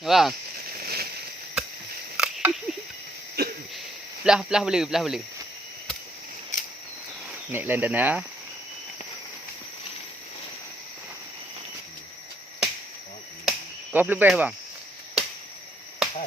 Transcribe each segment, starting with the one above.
Bang. Belah belu. Naik London ah. Kau boleh bayar bang?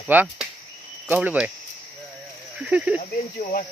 Bang? Kau boleh bayar? Habis jual.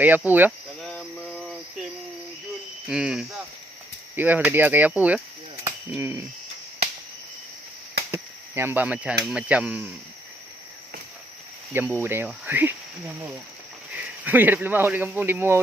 Kayak apu ya? Dalam musim Jun. Dia tadi kayak apu ya? Ya. Nyambah macam jambu deh ya. Jambu. Biar belum mau di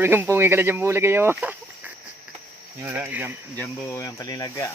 kampung kalau jambu lagi ya. Ini jambu yang paling lega.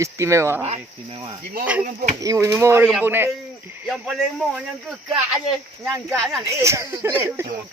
Istimewa. Istimewa. Di mau kampung. Ibu mau di kampung nek. Yang paling mau yang kekak aja, nyangka kan. Lucu.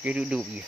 Dia duduk je.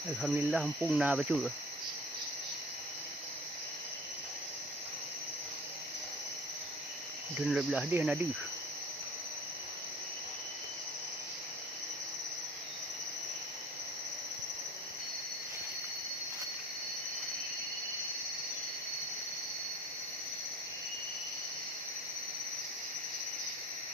Alhamdulillah hampung na betul. Dan belah dia nadi.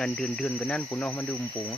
Dan dun kanan punah man diumpung.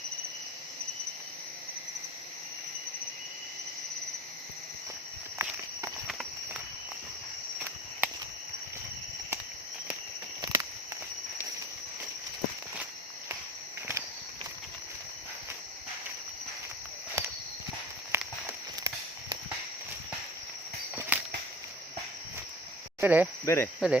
Boleh.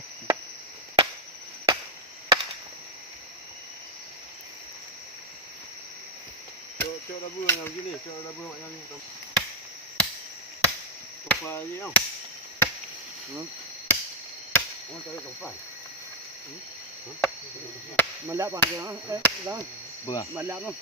Cok labu yang begini, cok labu macam ni. Topai je tau. Orang tak ada topai. Malap bang, bang. Bunga. Malap bang.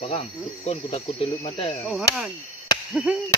Bang, kon ku takut teluk mata. Oh han.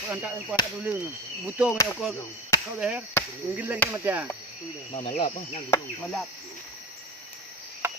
Kau tak dulu. Butuh punya kau dah. Ngilang ni macam. Malap bang. Malap.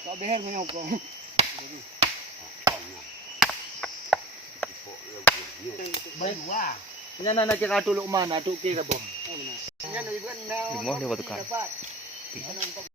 Kau behar punya kau. Baik wah. Nya nak cakap tuluk mana, tuk ke ka bom. Ini nak ibu nak. Limah dia batu kan.